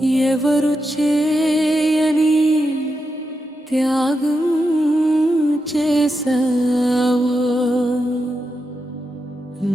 ఎవరు చేయని త్యాగం చేసావు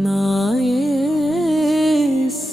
నా యేసయ్యా.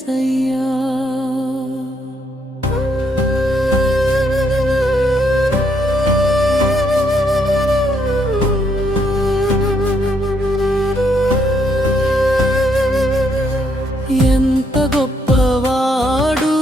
ఎంత గొప్పవాడు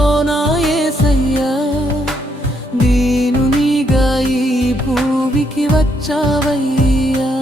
ఓ నా యేసయ్యా, దీనునిగా ఈ భూమికి వచ్చావయ్యా.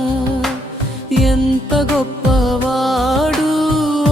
ఎంత గొప్పవాడు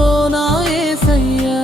ఓ నా యేసయ్యా,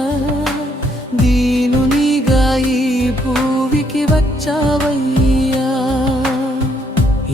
దీనునిగా ఈ భూమికి వచ్చావయ్యా.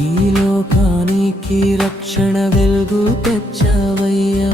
ఈ లోకానికి రక్షణ వెలుగు తెచ్చావయ్యా.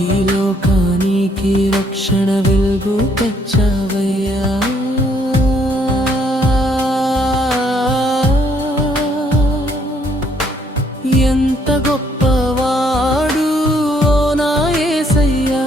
ఈ లోకానికి రక్షణ వెలుగు తెచ్చావయ్యా. ఎంత గొప్పవాడు ఓ నా యేసయ్యా,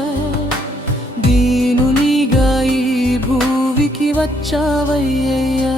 దీనునిగా ఈ భూమికి వచ్చావయ్యా.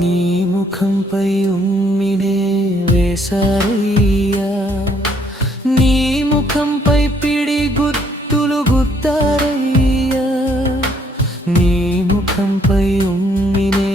నీ ముఖంపై ఉమ్మినే వేశారయ్యా, నీ ముఖంపై పిడి గుర్తులు గుద్దారయ్యా. నీ ముఖంపై ఉమ్మినే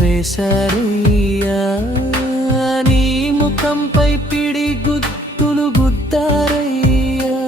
వేశారయ్యా, నీ ముఖంపై పిడి గుర్తులు గుద్దారయ్యా.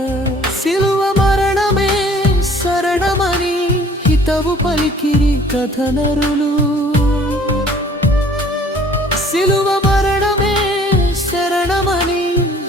సిలువ మరణమే శరణమని హితవు పలికిరి కథనరులు. సిలువ మరణమే శరణమని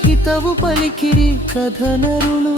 హితవు పలికిరి కథనరులు.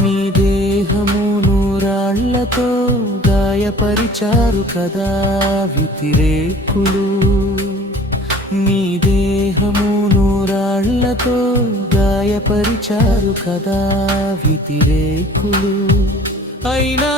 మీ దేహమును రాళ్లతో గాయపరిచారు కదా వ్యతిరేకులు. మీ దేహమును రాళ్లతో గాయపరిచారు కదా వ్యతిరేకులు. అయినా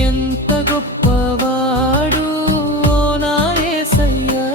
ఎంత గొప్పవాడు ఓ నా యేసయ్యా,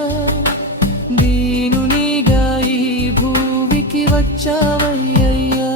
దీనునిగా ఈ భూమికి వచ్చావయ్యా.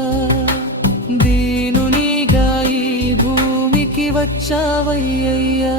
దీనునిగా ఈ భూమికి వచ్చావయ్యా.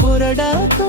కొరడాతో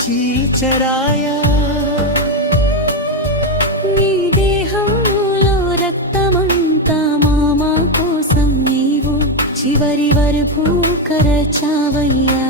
చీల్చరాయా. నీ దేహంలో రక్తమంతా మామా కోసం నీవు చివరి వరకు కరచావయ్యా.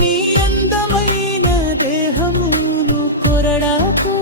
నీ అందమైన దేహమును కొరడాతో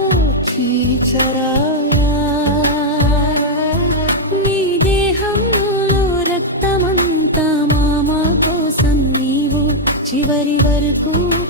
చీ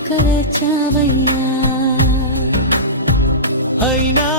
కరచావయ్యా అయినా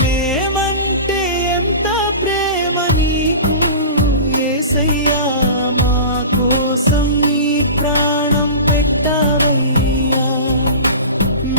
మేమంటే ఎంత ప్రేమ నీకు యేసయ్యా మా కోసం నీ ప్రాణం పెట్టావయ్యా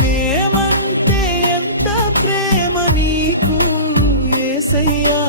మేమంటే ఎంత ప్రేమ నీకు యేసయ్యా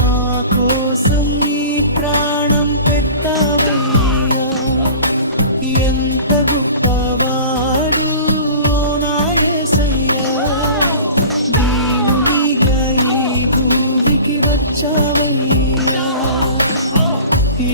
మా కోసం నీ ప్రాణం పెట్టావయ్యా ఎంత గొప్పవాడు నా యేసయ్యా దీనునిగా ఈ భూమికి వచ్చావయ్యా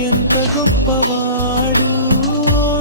ఎంత గొప్పవాడు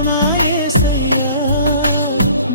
నా యేసయ్యా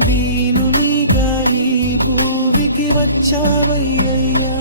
దీనునిగా ఈ భూమికి వచ్చావయ్యా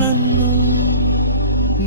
నన్ను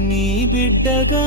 నీ బిడ్డగా